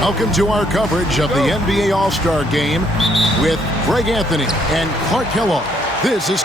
Welcome to our coverage of the NBA All-Star Game with Greg Anthony and Clark Kellogg. This is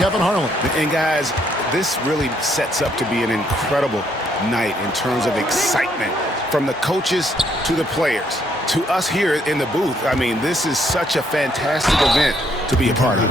Kevin Harlan. And guys, this really sets up to be an incredible night in terms of excitement from the coaches to the players to us here in the booth. I mean, this is such a fantastic event to be a part of.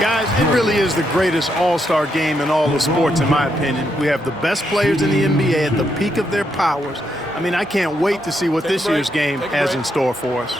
Guys, it really is the greatest all-star game in all of sports, in my opinion. We have the best players in the NBA at the peak of their powers. I mean, I can't wait to see what this year's game has in store for us.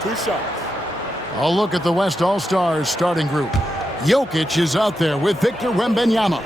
A look at the West All-Stars starting group. Jokic is out there with Victor Wembanyama.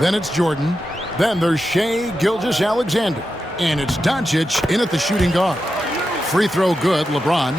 Then it's Jordan. Then there's Shai Gilgeous-Alexander. And it's Doncic in at the shooting guard. Free throw good, LeBron.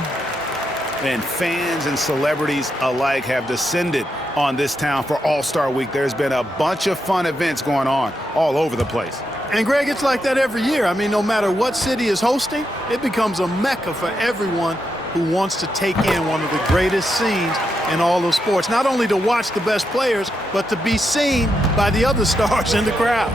And fans and celebrities alike have descended on this town for All-Star Week. There's been a bunch of fun events going on all over the place. And, Greg, it's like that every year. I mean, no matter what city is hosting, it becomes a mecca for everyone who wants to take in one of the greatest scenes in all of sports. Not only to watch the best players, but to be seen by the other stars in the crowd.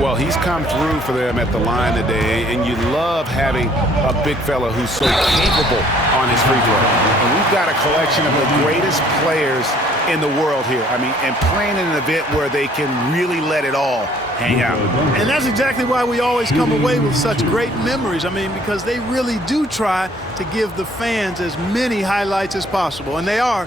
Well, he's come through for them at the line today, and you love having a big fella who's so capable on his free throw. And we've got a collection of the greatest players in the world here. I mean, and playing in an event where they can really let it all hang out. And that's exactly why we always come away with such great memories. I mean, because they really do try to give the fans as many highlights as possible. And they are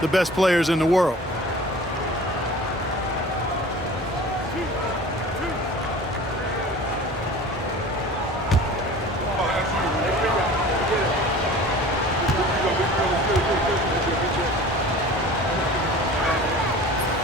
the best players in the world.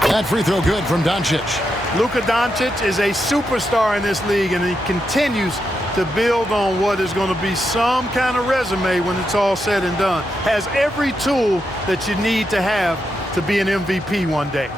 That free throw good from Doncic. Luka Doncic is a superstar in this league, and he continues to build on what is going to be some kind of resume when it's all said and done. Has every tool that you need to have to be an MVP one day.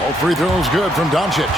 All free throws good from Doncic.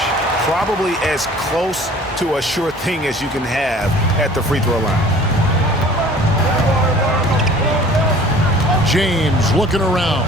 Probably as close to a sure thing as you can have at the free throw line. James looking around.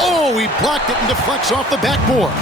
Oh, he blocked it and deflects off the backboard.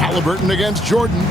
Halliburton against Jordan.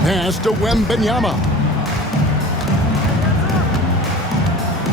Pass to Wembanyama.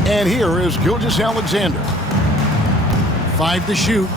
And here is Gilgeous-Alexander. 5 to shoot.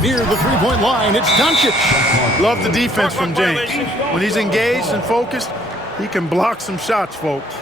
Near the three-point line, it's Doncic. Love the defense from James. When he's engaged and focused, he can block some shots, folks.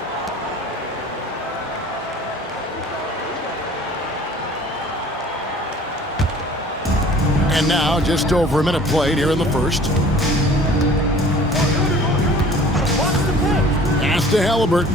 And now, just over a minute played here in the first. Pass to Halliburton.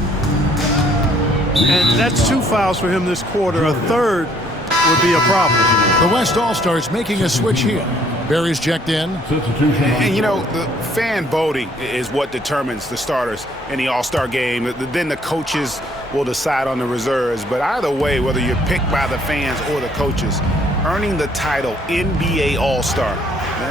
And that's 2 fouls for him this quarter. A third would be a problem. The West All-Stars making a switch here. Barry's checked in. And, you know, the fan voting is what determines the starters in the All-Star game. Then the coaches will decide on the reserves. But either way, whether you're picked by the fans or the coaches, earning the title NBA All-Star,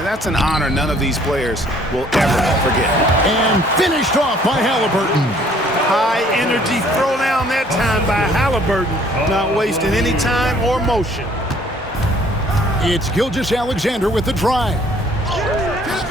that's an honor none of these players will ever forget. And finished off by Halliburton. High energy throwdown that time by Halliburton, not wasting any time or motion. It's Gilgeous-Alexander with the drive.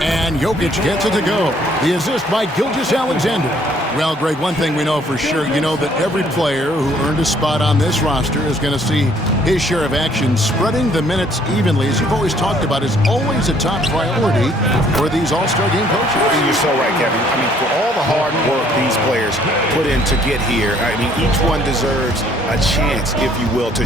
And Jokic gets it to go. The assist by Gilgeous-Alexander. Well, Greg, one thing we know for sure, you know that every player who earned a spot on this roster is going to see his share of action. Spreading the minutes evenly, as you've always talked about, is always a top priority for these All-Star Game coaches. And you're so right, Kevin. I mean, for all the hard work these players put in to get here, I mean, each one deserves a chance, if you will, to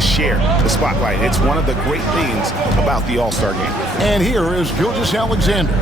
share the spotlight. It's one of the great things about the All-Star Game. And here is Gilgeous-Alexander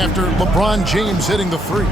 after LeBron James hitting the three.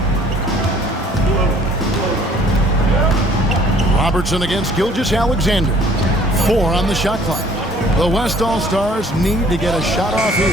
Robertson against Gilgeous-Alexander. 4 on the shot clock. The West All-Stars need to get a shot off here.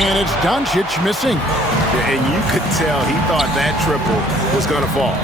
And it's Doncic missing. And you could tell he thought that triple was going to fall.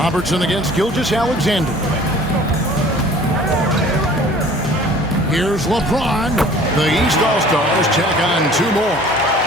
Robertson against Gilgeous-Alexander. Here's LeBron. The East All-Stars check on 2 more.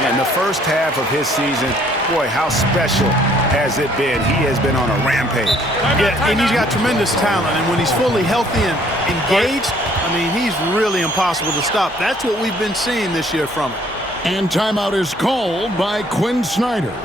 In the first half of his season, boy, how special has it been? He has been on a rampage. Yeah, and he's got tremendous talent. And when he's fully healthy and engaged, I mean, he's really impossible to stop. That's what we've been seeing this year from him. And timeout is called by Quinn Snyder.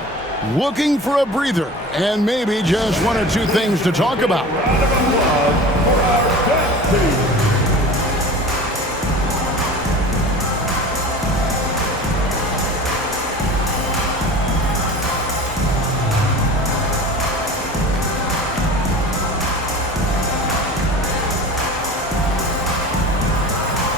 Looking for a breather and maybe just 1 or 2 things to talk about.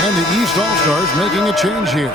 And the East All-Stars making a change here.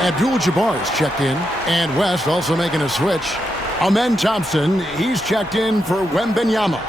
Abdul-Jabbar is checked in, and West also making a switch. Amen Thompson, he's checked in for Wembenyama.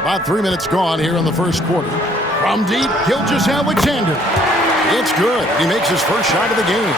About 3 minutes gone here in the first quarter. From deep, Gilgeous-Alexander. It's good. He makes his first shot of the game.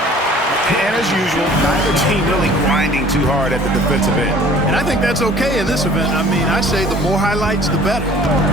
And as usual, neither team really grinding too hard at the defensive end. And I think that's okay in this event. I mean, I say the more highlights, the better.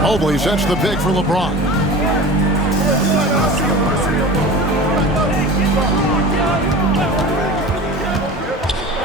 Mobley sets the pick for LeBron.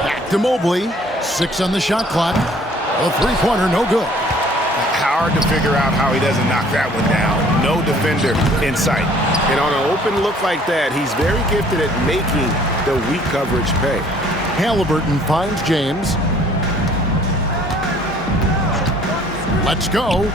Back to Mobley. 6 on the shot clock. A three-pointer, no good. Hard to figure out how he doesn't knock that one down. No defender in sight. And on an open look like that, he's very gifted at making the weak coverage pay. Halliburton finds James. Let's go.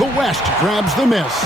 The West grabs the miss.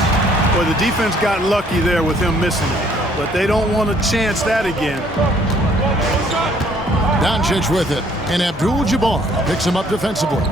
Well, the defense got lucky there with him missing it, but they don't want to chance that again. Doncic with it, and Abdul-Jabbar picks him up defensively.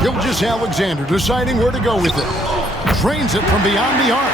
Gilgeous-Alexander deciding where to go with it. Drains it from beyond the arc.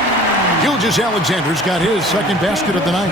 Gilgeous-Alexander's got his second basket of the night.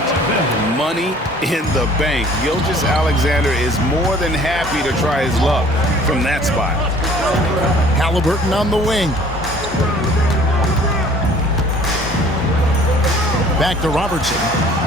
Money in the bank. Gilgeous-Alexander is more than happy to try his luck from that spot. Halliburton on the wing. Back to Robertson.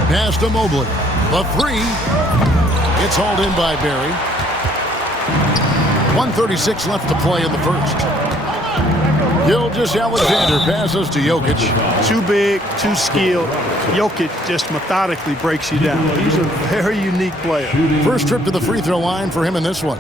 Pass to Mobley. The three. It's hauled in by Barry. 1:36 left to play in the first. Gilgeous-Alexander passes to Jokic. Too big, too skilled. Jokic just methodically breaks you down. He's a very unique player. First trip to the free throw line for him in this one.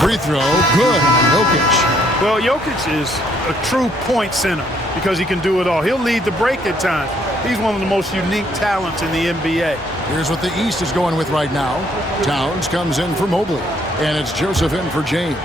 Free throw, good. Jokic. Well, Jokic is a true point center because he can do it all. He'll lead the break at times. He's one of the most unique talents in the NBA. Here's what the East is going with right now. Towns comes in for Mobley, and it's Joseph in for James.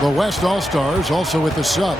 The West All-Stars also with the sub.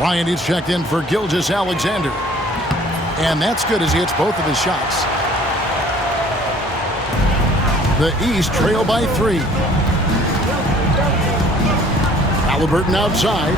Ryan is checked in for Gilgeous-Alexander. And that's good as he hits both of his shots. The East trail by 3. Halliburton outside.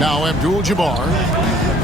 Now Abdul-Jabbar.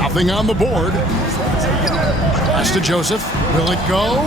Nothing on the board. Pass to Joseph. Will it go?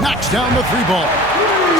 Knocks down the 3-ball.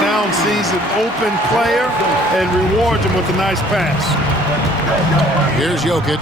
Towns sees an open player and rewards him with a nice pass. Here's Jokic.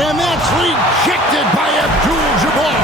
And that's rejected by Abdul-Jabbar.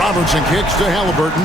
Robertson kicks to Halliburton.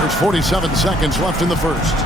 There's 47 seconds left in the first.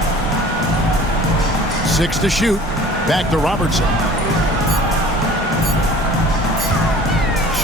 6 to shoot. Back to Robertson.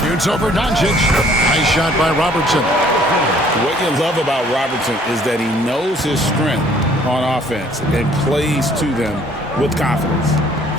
Shoots over Doncic. Nice shot by Robertson. What you love about Robertson is that he knows his strength on offense and plays to them with confidence.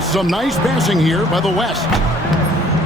Some nice passing here by the West.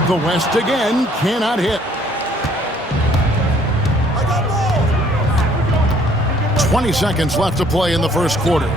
The West again cannot hit. 20 seconds left to play in the first quarter.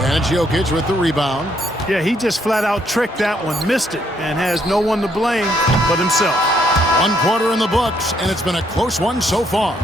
And Jokic with the rebound. Yeah, he just flat out tricked that one, missed it, and has no one to blame but himself. 1 quarter in the books, and it's been a close one so far.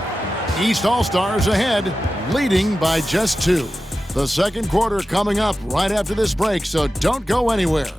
East All-Stars ahead, leading by just 2. The second quarter coming up right after this break, so don't go anywhere.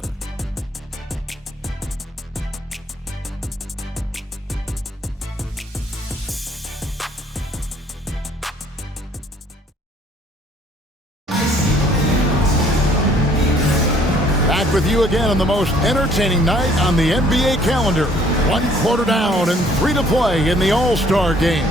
Back with you again on the most entertaining night on the NBA calendar. 1 quarter down and 3 to play in the All-Star game.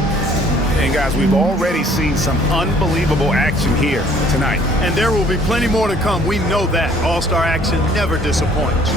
And guys, we've already seen some unbelievable action here tonight. And there will be plenty more to come. We know that. All-Star action never disappoints.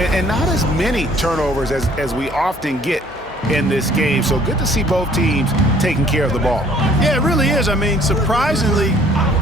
And not as many turnovers as we often get in this game. So good to see both teams taking care of the ball. Yeah, it really is. I mean, surprisingly,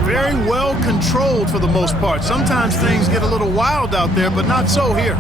very well controlled for the most part. Sometimes things get a little wild out there, but not so here.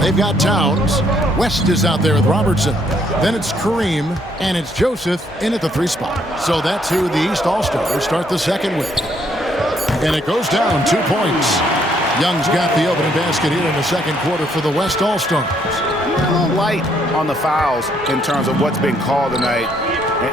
They've got Towns. West is out there with Robertson. Then it's Kareem, and it's Joseph in at the 3 spot. So that's who the East All-Stars start the second with. And it goes down 2 points. Young's got the opening basket here in the second quarter for the West All-Stars. We're a little light on the fouls in terms of what's been called tonight.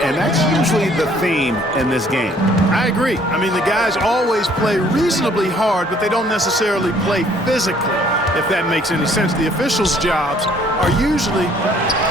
And that's usually the theme in this game. I agree. I mean, the guys always play reasonably hard, but they don't necessarily play physically, if that makes any sense. The officials' jobs are usually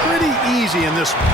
pretty easy in this one.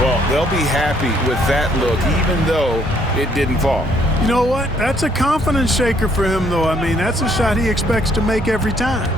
Well, they'll be happy with that look, even though it didn't fall. You know what? That's a confidence shaker for him, though. I mean, that's a shot he expects to make every time.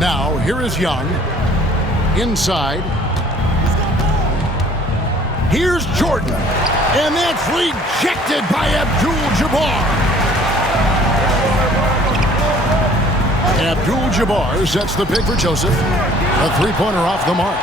Now, here is Young. Inside. Here's Jordan. And that's rejected by Abdul-Jabbar. Abdul-Jabbar sets the pick for Joseph. A 3-pointer off the mark.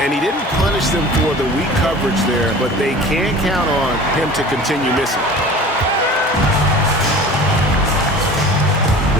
And he didn't punish them for the weak coverage there, but they can't count on him to continue missing.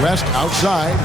West outside.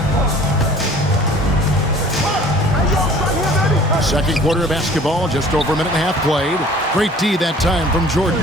Second quarter of basketball, just over a minute and a half played. Great D that time from Jordan.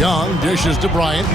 Young dishes to Bryant.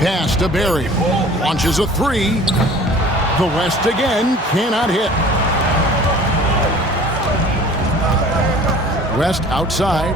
Pass to Barry. Launches a 3. The West again cannot hit. West outside.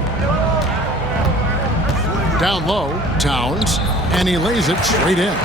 Down low, Towns, and he lays it straight in.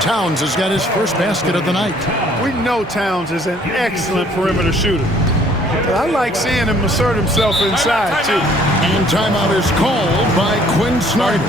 Towns has got his first basket of the night. We know Towns is an excellent perimeter shooter. But I like seeing him assert himself inside, too. And timeout is called by Quinn Snyder.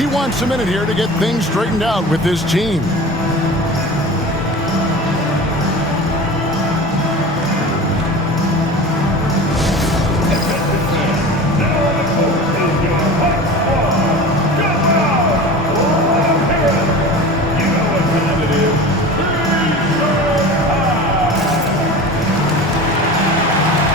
He wants a minute here to get things straightened out with his team.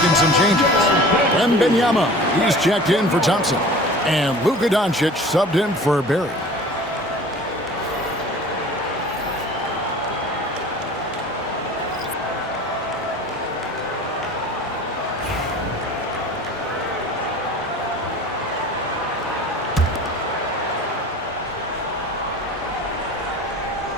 making some changes. Wembanyama, he's checked in for Thompson. And Luka Doncic subbed in for Barry.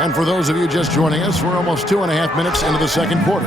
And for those of you just joining us, we're almost 2.5 minutes into the second quarter.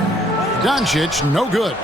Doncic, no good.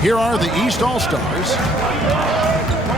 Here are the East All-Stars.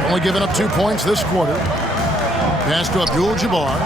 Only giving up 2 points this quarter. Pass to Abdul-Jabbar.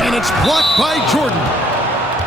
And it's blocked by Jordan.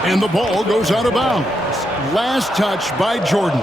And the ball goes out of bounds. Last touch by Jordan.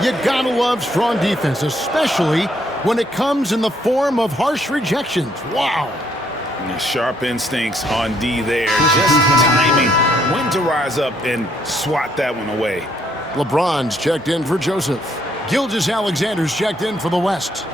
You gotta love strong defense, especially when it comes in the form of harsh rejections. Wow. Sharp instincts on D there. Just timing when to rise up and swat that one away. LeBron's checked in for Joseph. Gilgeous-Alexander's checked in for the West.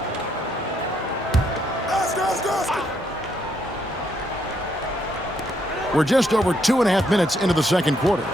We're just over 2.5 minutes into the second quarter.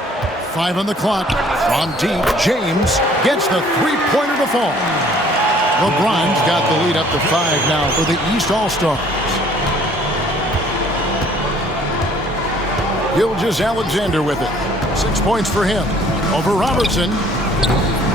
5 on the clock. From deep, James gets the three-pointer to fall. LeBron's got the lead up to 5 now for the East All-Stars. Gilgeous-Alexander with it. 6 points for him. Over Robertson.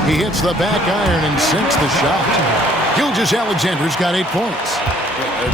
He hits the back iron and sinks the shot. Gilgeous-Alexander's got 8 points.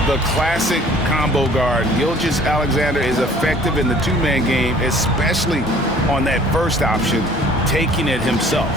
The classic combo guard. Gilgeous-Alexander is effective in the two-man game, especially on that first option, taking it himself.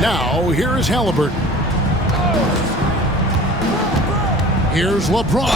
Now, here's Halliburton. Here's LeBron,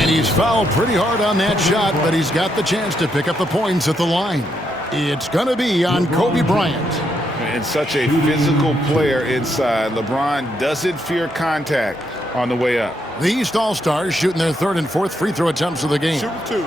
and he's fouled pretty hard on that shot, but he's got the chance to pick up the points at the line. It's going to be on Kobe Bryant. And such a physical player inside. LeBron doesn't fear contact on the way up. The East All-Stars shooting their third and fourth free throw attempts of the game. Shoot 2.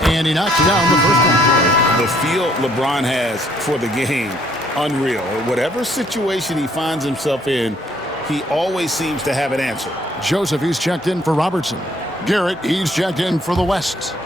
And he knocks down the first one. The feel LeBron has for the game, unreal. Whatever situation he finds himself in, he always seems to have an answer. Joseph, he's checked in for Robertson. Garrett, he's checked in for the West.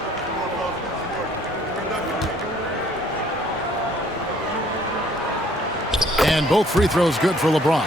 And both free throws good for LeBron.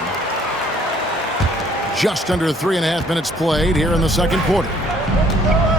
Just under 3.5 minutes played here in the second quarter.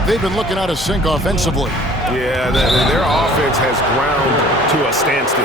They've been looking out of sync offensively. Yeah, their offense has ground to a standstill.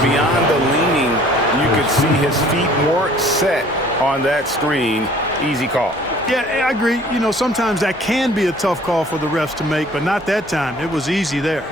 Beyond the leaning, you could see his feet weren't set on that screen. Easy call. Yeah, I agree. You know, sometimes that can be a tough call for the refs to make, but not that time. It was easy there.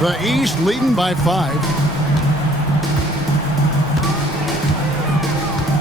The East leading by 5.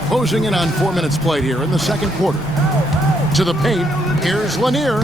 Closing in on 4 minutes played here in the second quarter. To the paint, here's Lanier.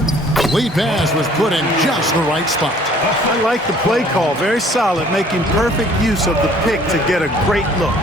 Lead pass was put in just the right spot. I like the play call. Very solid, making perfect use of the pick to get a great look.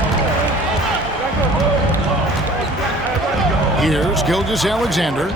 Here's Gilgeous-Alexander.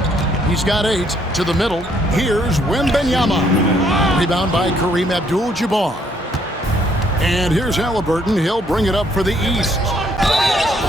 He's got 8 to the middle. Here's Wembanyama. Rebound by Kareem Abdul-Jabbar. And here's Halliburton. He'll bring it up for the East.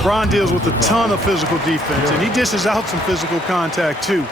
Bron deals with a ton of physical defense, and he dishes out some physical contact too.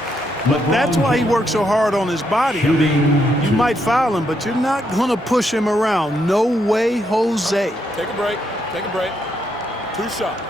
But that's why he works so hard on his body. I mean, you might foul him, but you're not going to push him around. No way, Jose. Take a break. Take a break. 2 shots.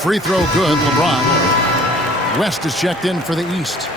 Free throw good, LeBron. West is checked in for the East.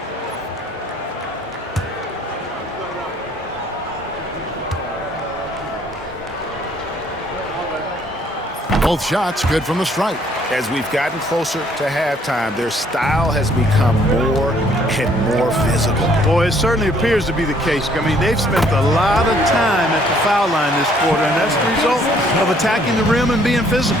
Both shots good from the stripe. As we've gotten closer to halftime, their style has become more and more physical. Boy, it certainly appears to be the case. I mean, they've spent a lot of time at the foul line this quarter, and that's the result of attacking the rim and being physical.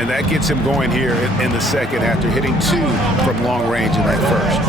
And that gets him going here in the second after hitting 2 from long range in that first.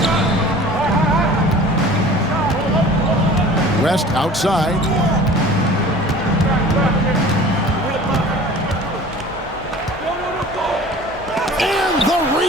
West outside.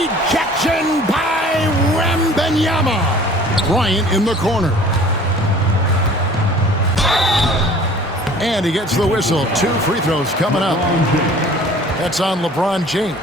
Rejection by Wembanyama. Bryant in the corner. And he gets the whistle. 2 free throws coming up. That's on LeBron James.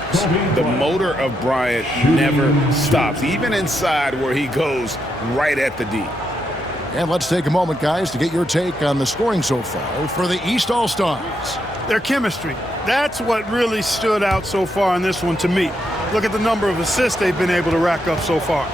The motor of Bryant never stops, even inside where he goes right at the D. And let's take a moment, guys, to get your take on the scoring so far for the East All-Stars. Their chemistry. That's what really stood out so far in this one to me. Look at the number of assists they've been able to rack up so far.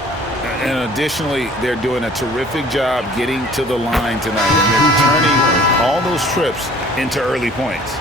And additionally, they're doing a terrific job getting to the line tonight. And they're turning all those trips into early points.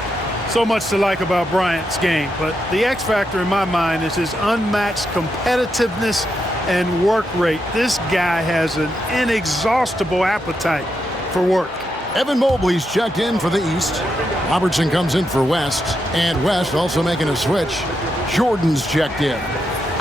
So much to like about Bryant's game, but the X factor in my mind is his unmatched competitiveness and work rate. This guy has an inexhaustible appetite for work. Evan Mobley's checked in for the East. Robertson comes in for West. And West also making a switch. Jordan's checked in.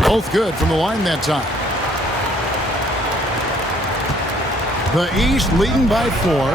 Both good from the line that time. The East leading by 4.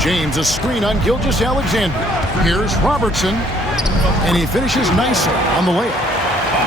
James a screen on Gilgeous-Alexander. Here's Robertson. And he finishes nicely on the layup.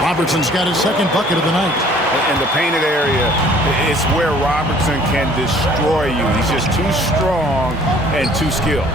Robertson's got his second bucket of the night. In the painted area, it's where Robertson can destroy you. He's just too strong and too skilled.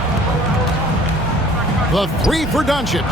The 3 for Doncic.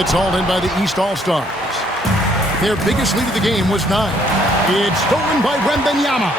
It's hauled in by the East All-Stars. Their biggest lead of the game was 9. It's stolen by Wembanyama.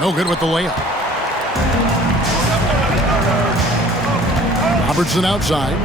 No good with the layup. Robertson outside.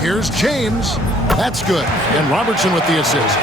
Here's James. That's good. And Robertson with the assist.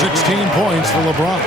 16 points for LeBron.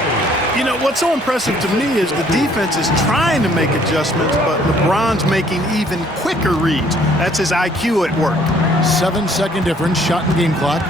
You know, what's so impressive to me is the defense is trying to make adjustments, but LeBron's making even quicker reads. That's his IQ at work. 7-second difference, shot and game clock.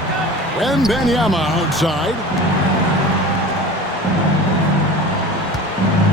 Wembanyama outside.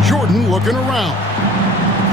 Jordan looking around.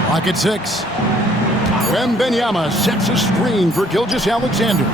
Clock at 6. Wembanyama sets a screen for Gilgeous-Alexander.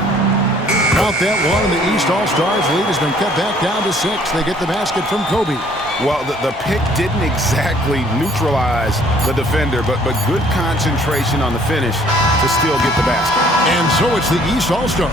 Count that one, and the East All-Stars lead has been cut back down to 6. They get the basket from Kobe. Well, the pick didn't exactly neutralize the defender, but good concentration on the finish to still get the basket. And so it's the East All-Stars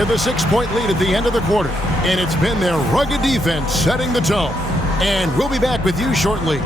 with a 6-point lead at the end of the quarter. And it's been their rugged defense setting the tone. And we'll be back with you shortly.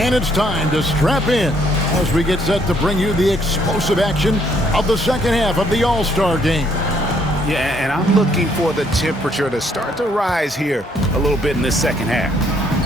And it's time to strap in as we get set to bring you the explosive action of the second half of the All-Star game. Yeah, and I'm looking for the temperature to start to rise here a little bit in this second half.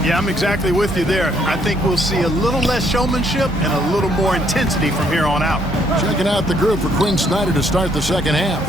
Yeah, I'm exactly with you there. I think we'll see a little less showmanship and a little more intensity from here on out. Checking out the group for Quinn Snyder to start the second half.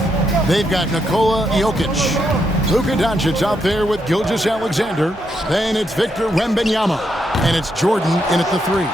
They've got Nikola Jokic. Luka Doncic out there with Gilgeous-Alexander. Then it's Victor Wembanyama. And it's Jordan in at the 3.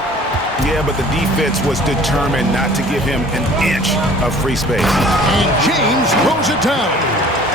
Yeah, but the defense was determined not to give him an inch of free space. And James throws it down.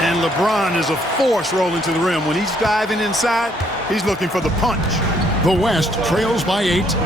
And LeBron is a force rolling to the rim. When he's diving inside, he's looking for the punch. The West trails by 8.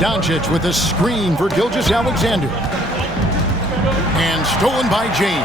Doncic with a screen for Gilgeous-Alexander. And stolen by James.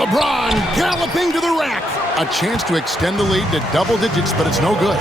LeBron galloping to the rack. A chance to extend the lead to double digits, but it's no good.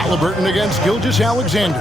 Halliburton against Gilgeous-Alexander.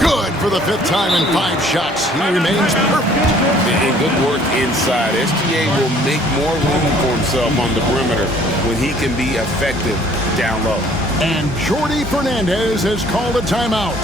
Good for the 5th time in 5 shots. He remains perfect. And good work inside. SGA will make more room for himself on the perimeter when he can be effective down low. And Jordi Fernandez has called a timeout.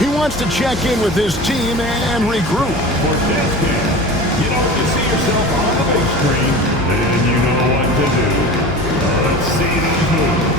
He wants to check in with his team and regroup. For this game, you know when you see yourself on the big screen, then you know what to do. Let's see these moves.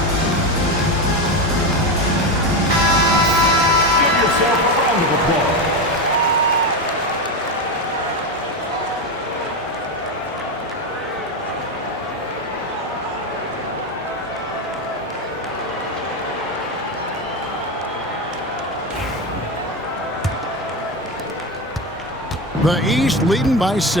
The East leading by 6.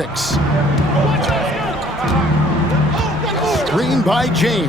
Screen by James.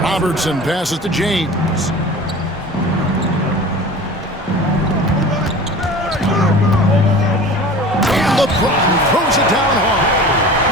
Robertson passes to James. And LeBron throws it down hard.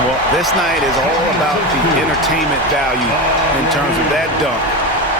Well, this night is all about the entertainment value in terms of that dunk.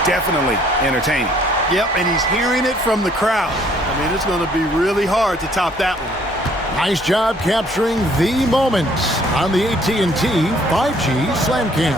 Definitely entertaining. Yep, and he's hearing it from the crowd. I mean, it's going to be really hard to top that one. Nice job capturing the moments on the AT&T 5G Slam Cam.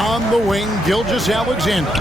On the wing, Gilgeous-Alexander.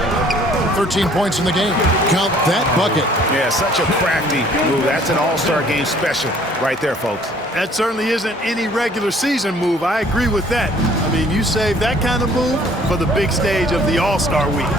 13 points in the game. Count that bucket. Yeah, such a crafty move. That's an all-star game special right there, folks. That certainly isn't any regular season move. I agree with that. I mean, you save that kind of move for the big stage of the All-Star Week.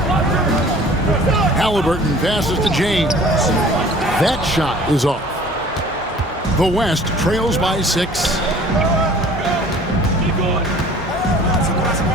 Halliburton passes to James. That shot is off. The West trails by 6.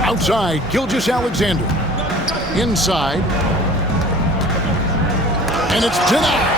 Outside, Gilgeous-Alexander. Inside. And it's denied.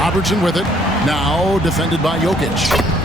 Robertson with it. Now defended by Jokic.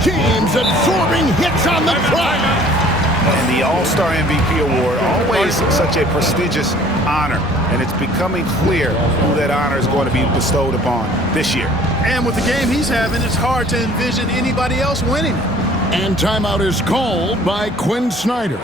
James absorbing hits on the drive. And the All-Star MVP award, always such a prestigious honor. And it's becoming clear who that honor is going to be bestowed upon this year. And with the game he's having, it's hard to envision anybody else winning it. And timeout is called by Quinn Snyder.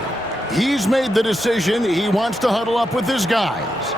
He's made the decision he wants to huddle up with his guys.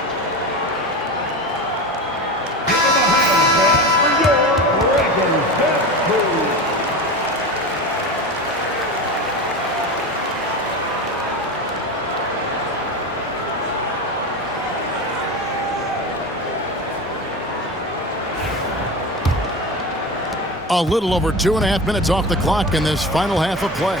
A little over 2.5 minutes off the clock in this final half of play.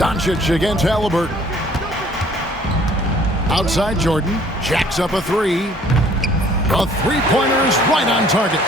Doncic against Halliburton. Outside Jordan. Jacks up a three. The three-pointer is right on target.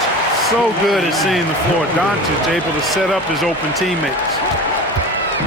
So good at seeing the floor. Doncic able to set up his open teammates.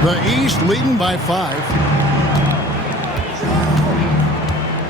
The East leading by 5.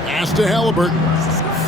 Pass to Halliburton.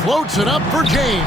Floats it up for James.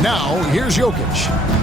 Now, here's Jokic.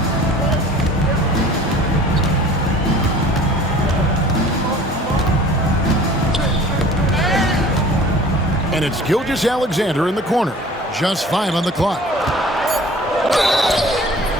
And it's Gilgeous-Alexander in the corner. Just 5 on the clock.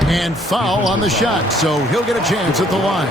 And foul on the shot, so he'll get a chance at the line.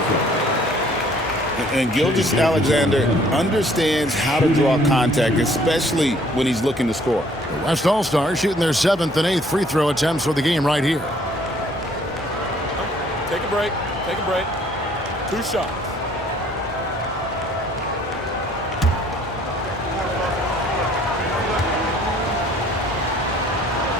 And Gilgeous-Alexander understands how to draw contact, especially when he's looking to score. The West All-Stars shooting their 7th and 8th free throw attempts for the game right here. Take a break. Take a break. 2 shots.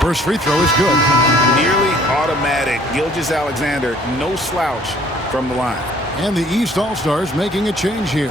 First free throw is good. Nearly automatic. Gilgeous-Alexander, no slouch from the line. And the East All-Stars making a change here.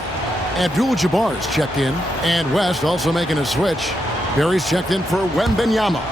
Abdul-Jabbar's checked in, and West also making a switch. Barry's checked in for Wembanyama.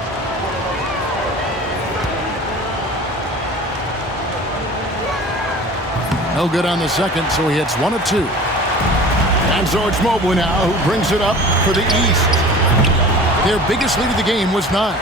No good on the second, so he hits 1 of 2. And so it's Mobley now who brings it up for the East. Their biggest lead of the game was 9.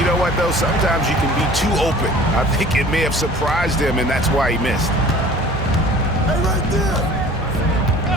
You know what, though? Sometimes you can be too open. I think it may have surprised him, and that's why he missed. Hey, right there.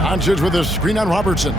Doncic with a screen on Robertson.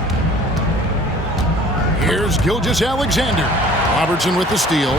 Here's Gilgeous-Alexander. Robertson with the steal.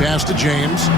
Pass to James.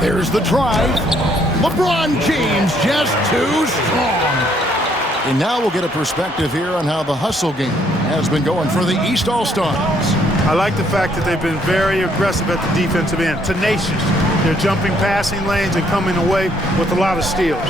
There's the drive. LeBron James just too strong. And now we'll get a perspective here on how the hustle game has been going for the East All-Stars. I like the fact that they've been very aggressive at the defensive end, tenacious. They're jumping passing lanes and coming away with a lot of steals.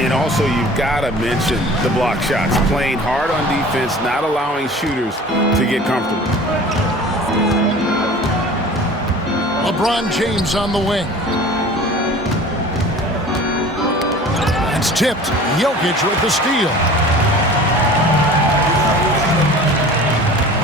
And also, you've got to mention the block shots. Playing hard on defense, not allowing shooters to get comfortable. LeBron James on the wing. It's tipped. Jokic with the steal.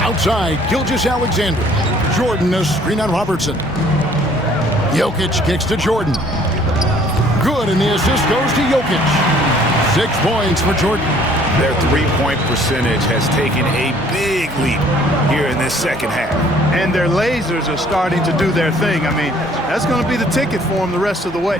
Outside, Gilgeous-Alexander. Jordan a screen on Robertson. Jokic kicks to Jordan. Good, and the assist goes to Jokic. 6 points for Jordan. Their three-point percentage has taken a big leap here in this second half. And their lasers are starting to do their thing. I mean, that's going to be the ticket for them the rest of the way.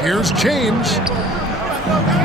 Here's James.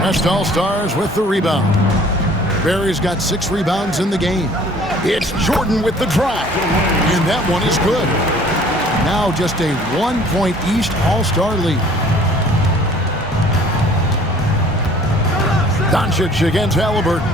West All-Stars with the rebound. Barry's got 6 rebounds in the game. It's Jordan with the drive. And that one is good. Now just a 1-point East All-Star lead. Doncic against Halliburton.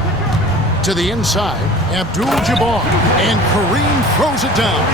To the inside, Abdul-Jabbar. And Kareem throws it down.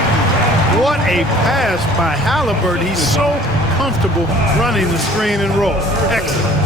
What a pass by Halliburton. He's so comfortable running the screen and roll. Excellent.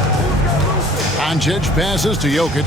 Doncic passes to Jokic.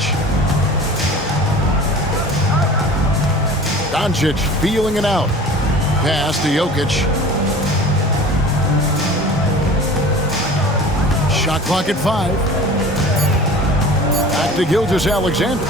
Doncic feeling it out. Pass to Jokic. Shot clock at 5. Back to Gilgeous-Alexander.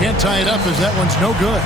Can't tie it up as that one's no good.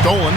Stolen.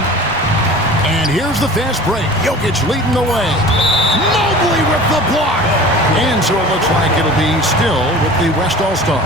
And here's the fast break. Jokic leading the way. Mobley with the block. And so it looks like it'll be still with the West All-Stars.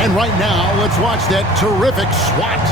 And right now, let's watch that terrific swat.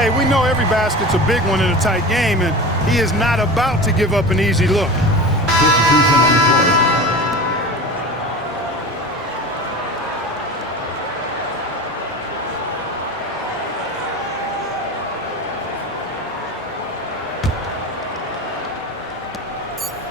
Hey, we know every basket's a big one in a tight game, and he is not about to give up an easy look.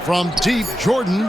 From deep, Jordan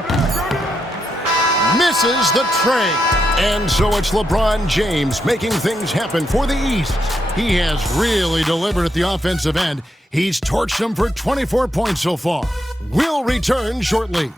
misses the tray. And so it's LeBron James making things happen for the East. He has really delivered at the offensive end. He's torched them for 24 points so far. We'll return shortly.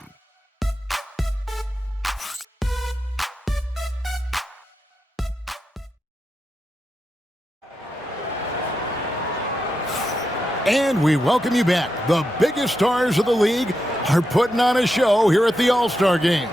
And we welcome you back. The biggest stars of the league are putting on a show here at the All-Star Game.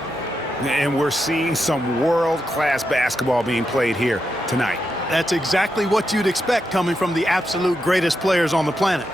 And we're seeing some world-class basketball being played here tonight. That's exactly what you'd expect coming from the absolute greatest players on the planet.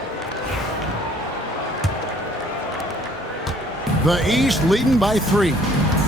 The East leading by 3.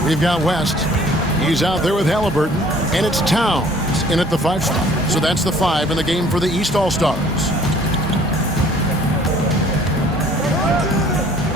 We've got West. He's out there with Halliburton. And it's Towns in at the 5 spot. So that's the 5 in the game for the East All-Stars.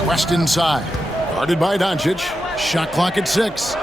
West inside. Guarded by Doncic. Shot clock at 6.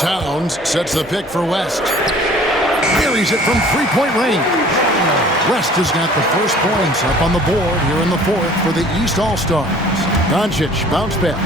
Towns sets the pick for West. Buries it from three-point range. West has got the first points up on the board here in the 4th for the East All-Stars. Doncic, bounce pass.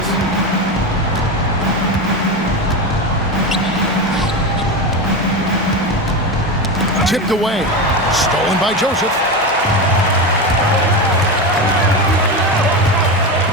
Tipped away. Stolen by Joseph.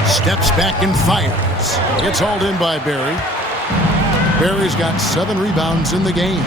Steps back and fires. It's hauled in by Barry. Barry's got 7 rebounds in the game.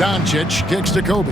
Doncic kicks to Kobe.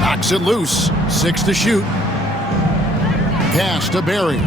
Knocks it loose. 6 to shoot. Pass to Barry.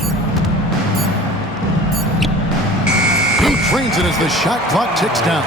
He trains it as the shot clock ticks down.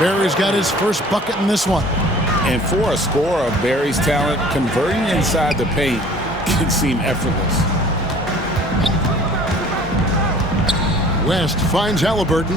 Barry's got his first bucket in this one. And for a scorer of Barry's talent, converting inside the paint can seem effortless. West finds Halliburton.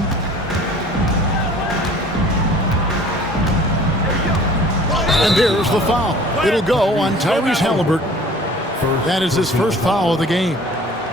And there's the foul. It'll go on Tyrese Halliburton. That is his first foul of the game.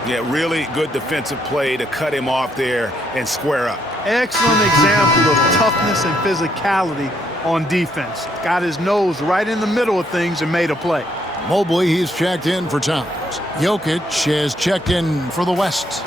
Yeah, really good defensive play to cut him off there and square up. Excellent example of toughness and physicality on defense. Got his nose right in the middle of things and made a play. Mobley, he's checked in for Towns. Jokic has checked in for the West.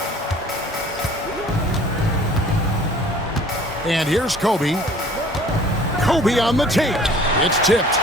And here's Kobe. Kobe on the take. It's tipped.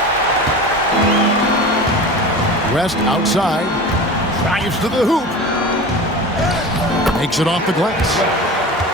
West outside. Drives to the hoop. Makes it off the glass.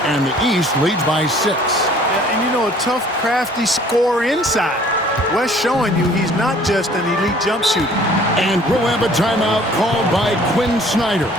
And the East leads by 6. Yeah, and you know, a tough, crafty scorer inside. West showing you he's not just an elite jump shooter. And we'll have a timeout called by Quinn Snyder.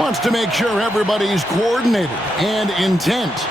Wants to make sure everybody's coordinated and intent.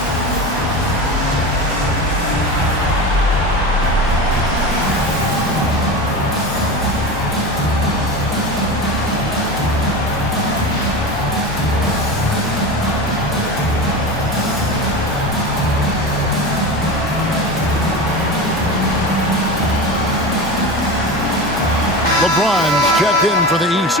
Bron's checked in for the East.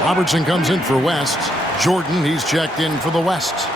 Robertson comes in for West. Jordan, he's checked in for the West.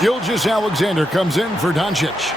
Gilgeous-Alexander comes in for Doncic.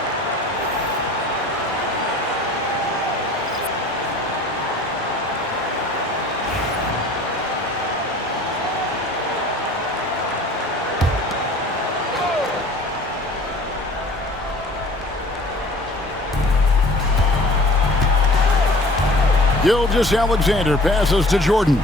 Gilgeous-Alexander passes to Jordan.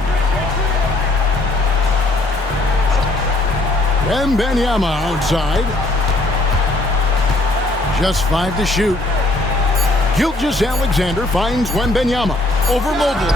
Wembanyama outside. Just 5 to shoot. Gilgeous-Alexander finds Wembanyama over Mobley.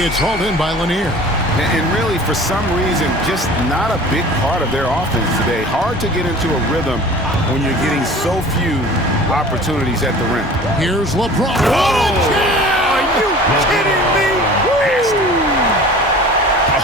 It's hauled in by Lanier. And really, for some reason, just not a big part of their offense today. Hard to get into a rhythm when you're getting so few opportunities at the rim. Here's LeBron. Are you kidding me?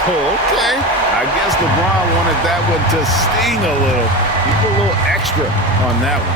Oh, okay. I guess LeBron wanted that one to sting a little. He put a little extra on that one.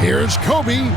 Here's Kobe.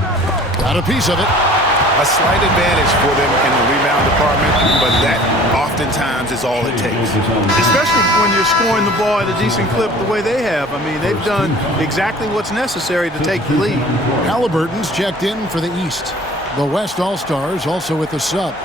Got a piece of it. A slight advantage for them in the rebound department, but that oftentimes is all it takes. Especially when you're scoring the ball at a decent clip the way they have. I mean, they've done exactly what's necessary to take the lead. Halliburton's checked in for the East. The West All-Stars also with the sub.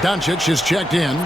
Doncic is checked in.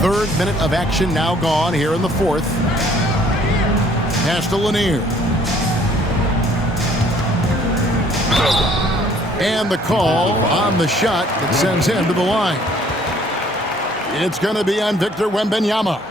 Third minute of action now gone here in the fourth. Pass to Lanier. And the call on the shot that sends him to the line. It's going to be on Victor Wembanyama.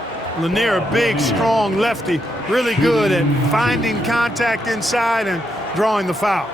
Lanier, a big, strong lefty, really good at finding contact inside and drawing the foul.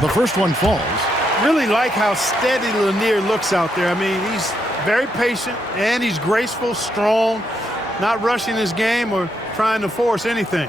The first one falls. Really like how steady Lanier looks out there. I mean, he's very patient and he's graceful, strong, not rushing his game or trying to force anything.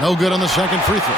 No good on the second free throw.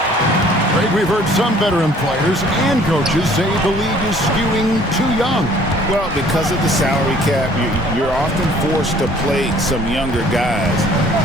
Greg, we've heard some veteran players and coaches say the league is skewing too young. Well, because of the salary cap, you're often forced to play some younger guys,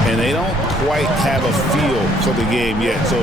and they don't quite have a feel for the game yet. So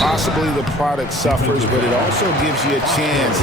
possibly the product suffers, but it also gives you a chance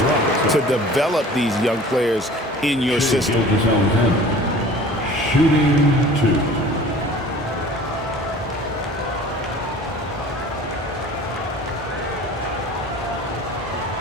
to develop these young players in your system. Shooting two.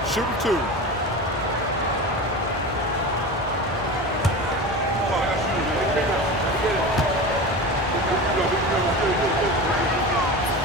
Shooting two.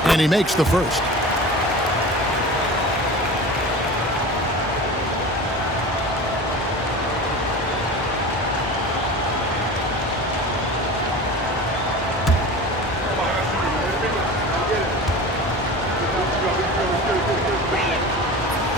And he makes the first.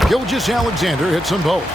Gilgeous-Alexander hits them both.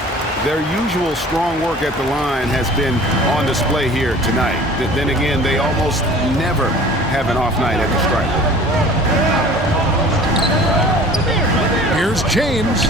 Their usual strong work at the line has been on display here tonight. Then again, they almost never have an off night at the stripe. Here's James.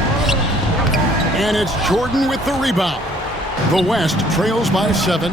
And it's Jordan with the rebound. The West trails by 7.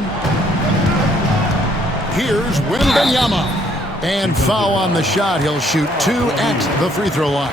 Here's Wembanyama. And foul on the shot. He'll shoot 2 at the free throw line.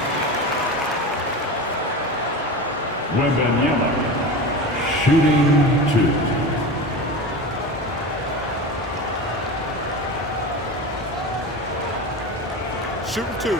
Wembanyama, shooting two. Shooting two.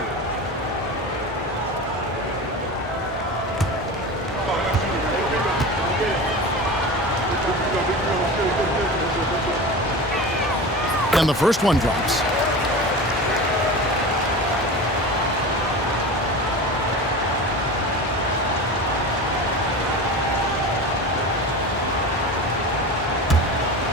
And the first one drops.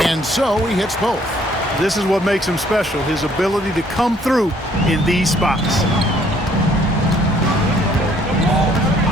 And so he hits both. This is what makes him special, his ability to come through in these spots.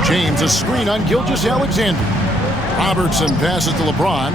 James, a screen on Gilgeous-Alexander. Robertson passes to LeBron.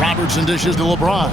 Robertson dishes to LeBron.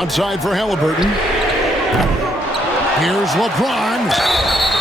Outside for Halliburton. Here's LeBron.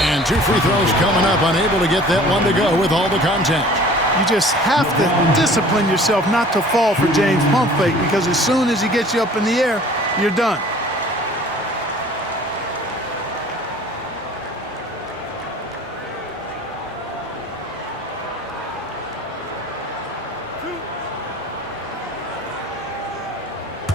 And 2 free throws coming up, unable to get that one to go with all the contact. You just have to discipline yourself not to fall for James' pump fake, because as soon as he gets you up in the air, you're done.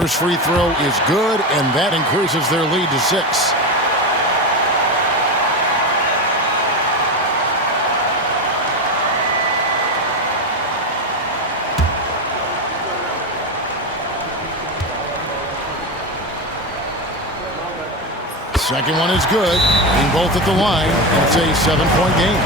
First free throw is good, and that increases their lead to 6. Second one is good. Being both at the line, it's a 7-point game.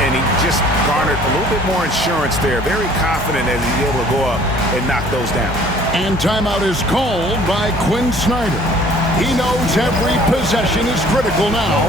And he just garnered a little bit more insurance there. Very confident as he's able to go up and knock those down. And timeout is called by Quinn Snyder. He knows every possession is critical now.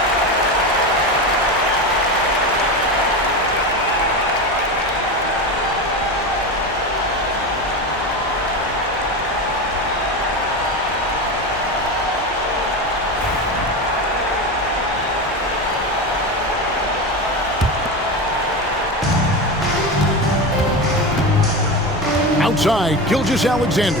Outside, Gilgeous-Alexander.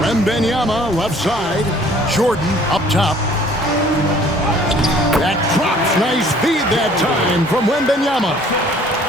Wembanyama left side. Jordan up top. That drops. Nice feed that time from Wembanyama.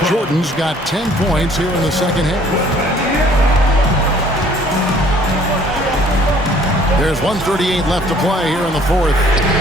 Jordan's got 10 points here in the second half. There's 1:38 left to play here in the fourth.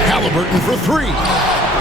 Halliburton for 3.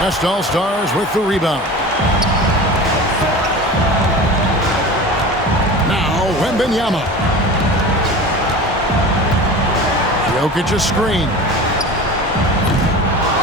West All-Stars with the rebound. Wembanyama. Jokic a screen.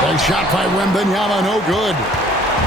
Nice shot by Wembanyama, no good.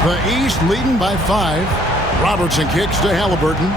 The East leading by 5. Robertson kicks to Halliburton.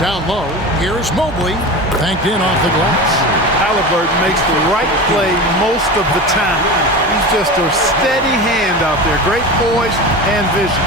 Down low, here's Mobley. Banked in off the glass. Halliburton makes the right play most of the time. He's just a steady hand out there. Great poise and vision.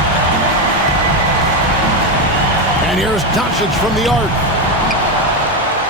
And here's Doncic from the arc.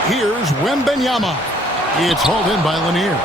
Here's Wembanyama. It's hauled in by Lanier.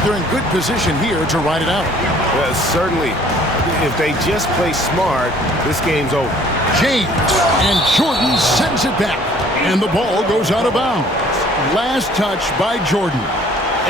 They're in good position here to ride it out. Well, certainly. If they just play smart, this game's over. James and Jordan sends it back. And the ball goes out of bounds. Last touch by Jordan.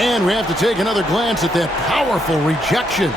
And we have to take another glance at that powerful rejection.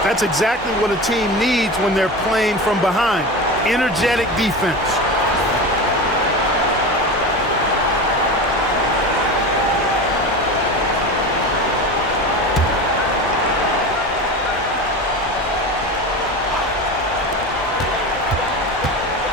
That's exactly what a team needs when they're playing from behind. Energetic defense.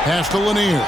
Pass to Lanier.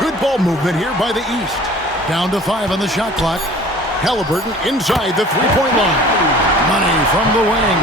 Good ball movement here by the East. Down to 5 on the shot clock. Halliburton inside the three-point line. Money from the wing.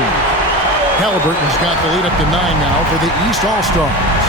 Halliburton's got the lead up to 9 now for the East All-Stars.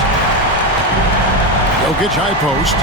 Jokic high post.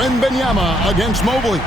Wembanyama against Mobley.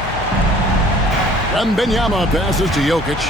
Wembanyama passes to Jokic.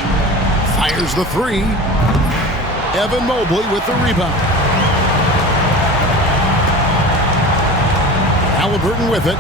Fires the 3. Evan Mobley with the rebound. Halliburton with it.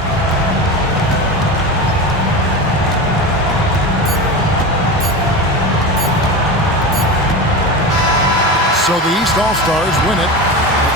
So the East All-Stars win it.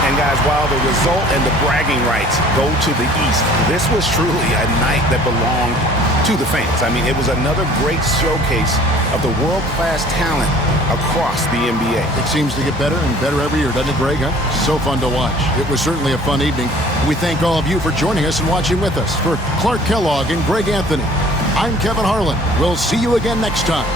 And guys, while the result and the bragging rights go to the East, this was truly a night that belonged to the fans. I mean, it was another great showcase of the world-class talent across the NBA. It seems to get better and better every year, doesn't it, Greg? Huh? So fun to watch. It was certainly a fun evening. We thank all of you for joining us and watching with us. For Clark Kellogg and Greg Anthony, I'm Kevin Harlan. We'll see you again next time.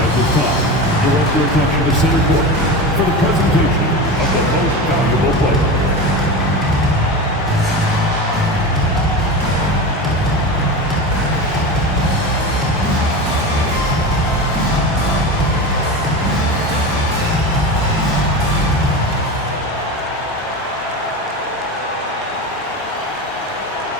At this time, direct your attention to center court for the presentation of the most valuable player.